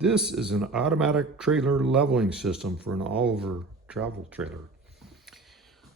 This is an automatic trailer leveling system for an all-over travel trailer.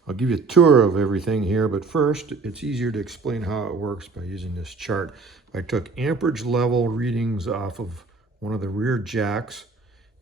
I'll give you a tour of everything here, but first, it's easier to explain how it works by using this chart. I took amperage level readings off of one of the rear jacks,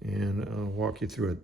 and I'll walk you through it.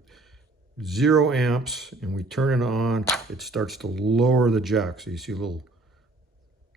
0 amps, and we turn it on, it starts to lower the jack. So you see a little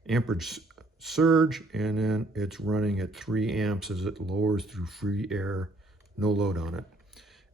amperage surge, and then it's running at 3 amps as it lowers through free air, no load on it.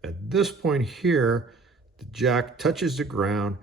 At this point here, the jack touches the ground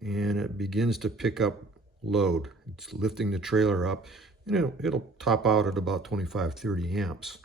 and it begins to pick up load. It's lifting the trailer up, and it'll top out at about 25-30 amps.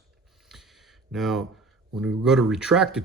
Now, when we go to retract the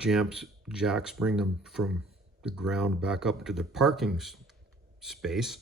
jacks, bring them from the ground back up to the parking space,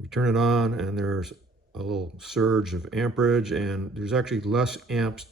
we turn it on and there's a little surge of amperage, and there's actually less amps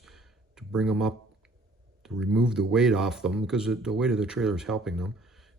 to bring them up to remove the weight off them, because the weight of the trailer is helping them.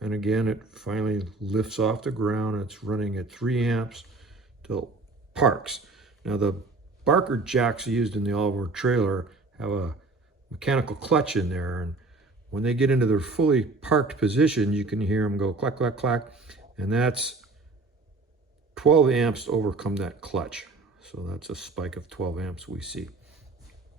And again, it finally lifts off the ground. It's running at 3 amps till parks. Now, the Barker jacks used in the all-over trailer have a mechanical clutch in there, and when they get into their fully parked position, you can hear them go clack, clack, clack, and that's 12 amps to overcome that clutch. So that's a spike of 12 amps we see.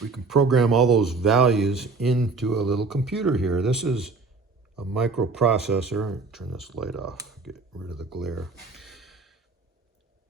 We can program all those values into a little computer here. This is a microprocessor. Turn this light off, get rid of the glare.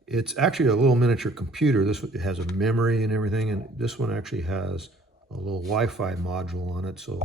It's actually a little miniature computer. This has a memory and everything, and this one actually has a little Wi-Fi module on it, so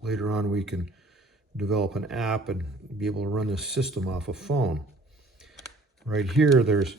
later on we can develop an app and be able to run this system off a phone. Right here, there's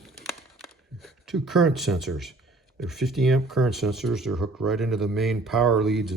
2 current sensors. They're 50 amp current sensors. They're hooked right into the main power leads.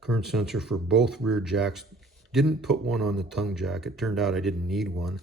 Current sensor for both rear jacks. Didn't put one on the tongue jack. It turned out I didn't need one.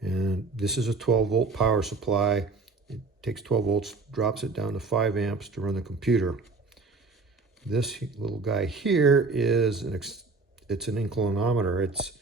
And this is a 12 volt power supply. It takes 12 volts, drops it down to 5 amps to run the computer. This little guy here is it's an inclinometer. It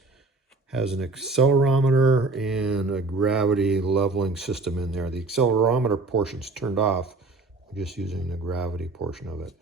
has an accelerometer and a gravity leveling system in there. The accelerometer portion's turned off. I'm just using the gravity portion of it.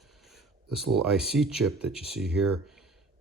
This little IC chip that you see here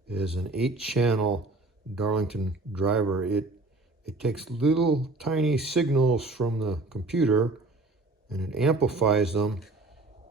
is an 8-channel Darlington driver. It takes little tiny signals from the computer and it amplifies them,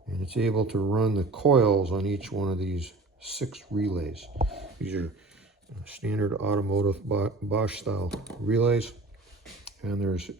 and it's able to run the coils on each one of these 6 relays. These are standard automotive Bosch style relays, and there's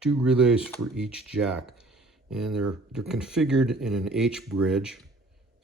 2 relays for each jack, and they're configured in an H bridge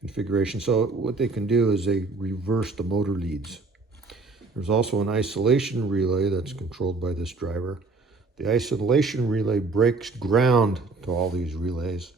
configuration. So what they can do is they reverse the motor leads. There's also an isolation relay that's controlled by this driver. The isolation relay breaks ground to all these relays,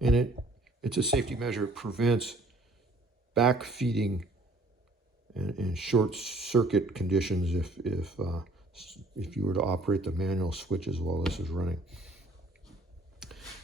and it's a safety measure. It prevents backfeeding and short circuit conditions if you were to operate the manual switches while this is running.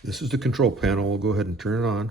This is the control panel. We'll go ahead and turn it on,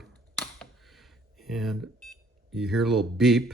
and you hear a little beep,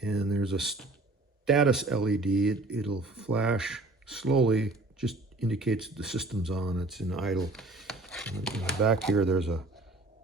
and there's a status LED. It'll flash slowly, just indicates the system's on, it's in idle. And in the back here, there's a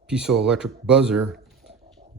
piezoelectric buzzer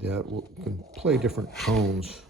that can play different tones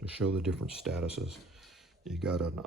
to show the different statuses. You got an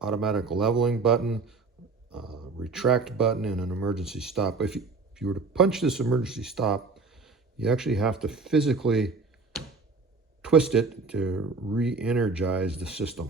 automatic leveling button, retract button, and an emergency stop. If you were to punch this emergency stop, you actually have to physically twist it to re-energize the system.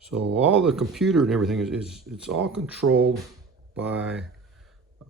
So all the computer and everything it's all controlled by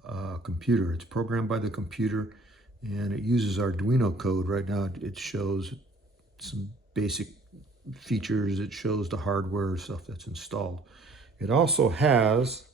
a computer. It's programmed by the computer, and it uses Arduino code. Right now it shows some basic features. It shows the hardware stuff that's installed. It also has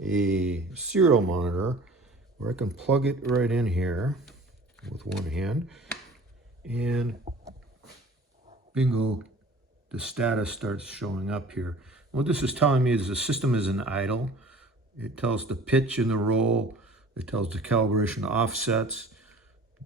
a serial monitor where I can plug it right in here with one hand, and bingo, the status starts showing up here. What this is telling me is the system is in idle. It tells the pitch and the roll. It tells the calibration offsets.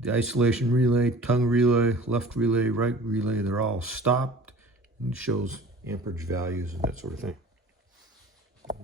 The isolation relay, tongue relay, left relay, right relay, they're all stopped, and it shows amperage values and that sort of thing.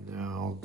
Now, I'll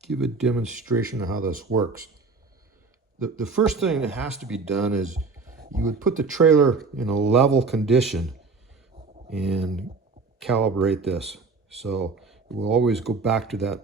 give a demonstration of how this works. the first thing that has to be done is you would put the trailer in a level condition and calibrate this. So it will always go back to that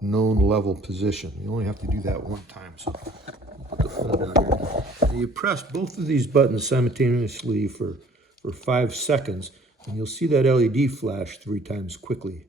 known level position. You only have to do that one time. So put the phone down here. And you press both of these buttons simultaneously for 5 seconds, and you'll see that LED flash 3 times quickly.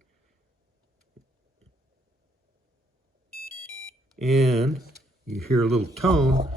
And you hear a little tone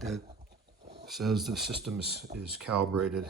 that says the system is calibrated,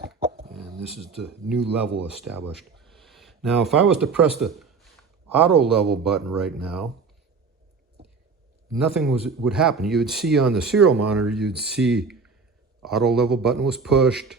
and this is the new level established. Now, if I was to press the auto level button right now, nothing would happen. You would see on the serial monitor, you'd see auto level button was pushed,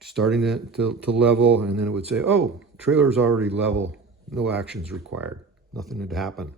starting to level, and then it would say, oh, trailer's already level, no actions required, nothing had happened.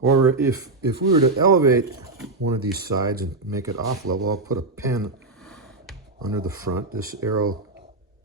Or if we were to elevate one of these sides and make it off level, I'll put a pin under the front. This arrow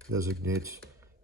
designates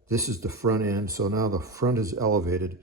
this is the front end, so now the front is elevated.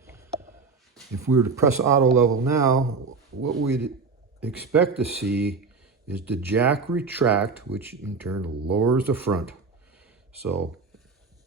If we were to press auto level now, what we'd expect to see is the jack retract, which in turn lowers the front. So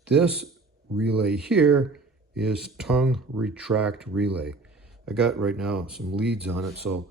this relay here is tongue retract relay. I got right now some leads on it, so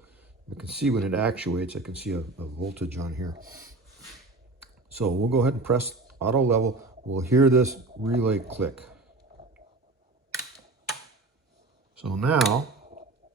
I can see when it actuates. I can see a voltage on here. So we'll go ahead and press auto level. We'll hear this relay click. So now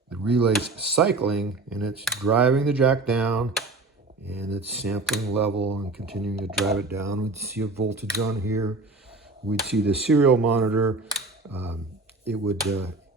the relay's cycling and it's driving the jack down, and it's sampling level and continuing to drive it down. We'd see a voltage on here. We'd see the serial monitor. It would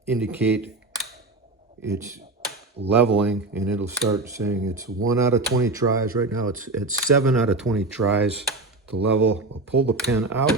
indicate it's leveling, and it'll start saying it's 1 out of 20 tries. Right now it's 7 out of 20 tries to level. I'll pull the pin out,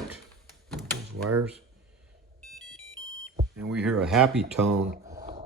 those wires, and we hear a happy tone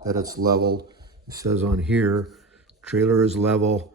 that it's leveled. It says on here, trailer is level,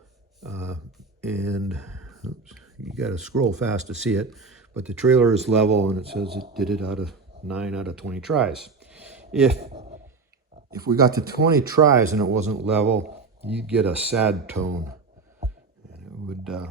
and oops, you got to scroll fast to see it, but the trailer is level, and it says it did it out of 9 out of 20 tries. If we got to 20 tries and it wasn't level, you'd get a sad tone, and it would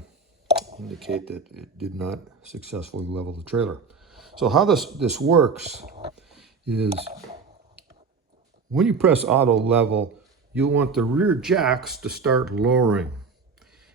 indicate that it did not successfully level the trailer. So how this works is when you press auto level, you'll want the rear jacks to start lowering.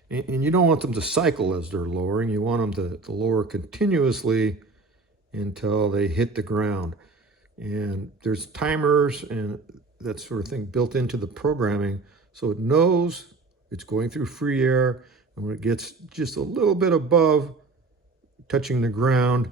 And you don't want them to cycle as they're lowering. You want them to lower continuously until they hit the ground. And there's timers and that sort of thing built into the programming, so it knows it's going through free air, and when it gets just a little bit above touching the ground,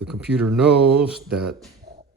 the computer knows that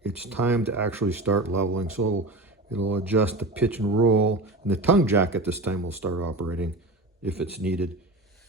it's time to actually start leveling. So it'll adjust the pitch and roll, and the tongue jack at this time will start operating if it's needed,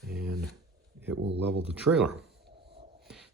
and it will level the trailer.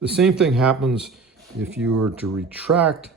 The same thing happens if you were to retract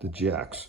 the jacks.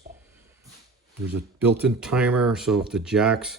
There's a built-in timer, so if the jacks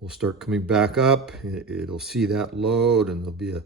will start coming back up, it'll see that load, and there'll be a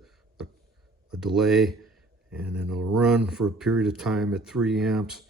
delay, and then it'll run for a period of time at 3 amps,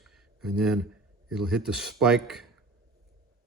and then it'll hit the spike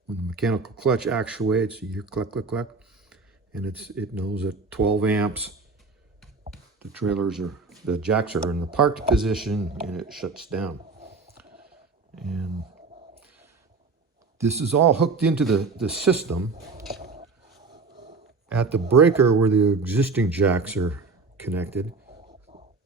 when the mechanical clutch actuates. You hear click, click, click, and it knows at 12 amps the jacks are in the parked position, and it shuts down. And this is all hooked into the system at the breaker where the existing jacks are connected.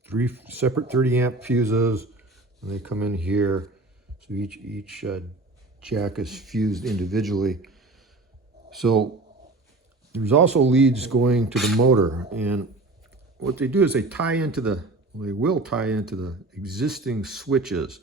3 separate 30 amp fuses, and they come in here. So each jack is fused individually. So there's also leads going to the motor, and what they do is they will tie into the existing switches.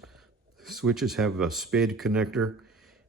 The switches have a spade connector,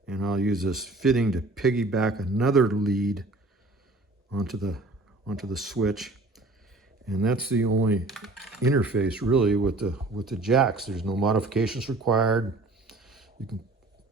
and I'll use this fitting to piggyback another lead onto the switch, and that's the only interface really with the jacks. There's no modifications required. You can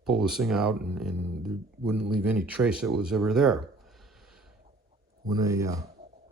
pull this thing out, and it wouldn't leave any trace that was ever there. When I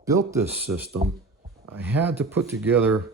built this system, I had to put together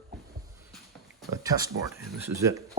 a test board, and this is it.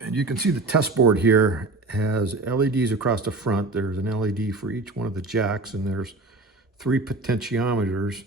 And you can see the test board here has LEDs across the front. There's an LED for each one of the jacks, and there's 3 potentiometers.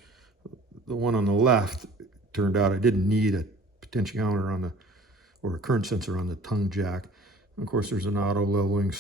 The one on the left, turned out I didn't need a potentiometer on the, or a current sensor on the tongue jack. And of course, there's an auto leveling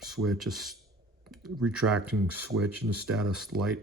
switch, a retracting switch, and a status light.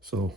So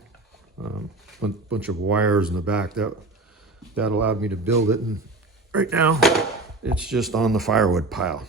bunch of wires in the back. That allowed me to build it, and right now it's just on the firewood pile.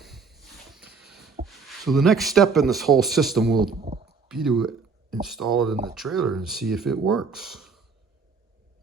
So the next step in this whole system will be to install it in the trailer and see if it works.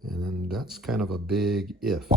And then that's kind of a big if.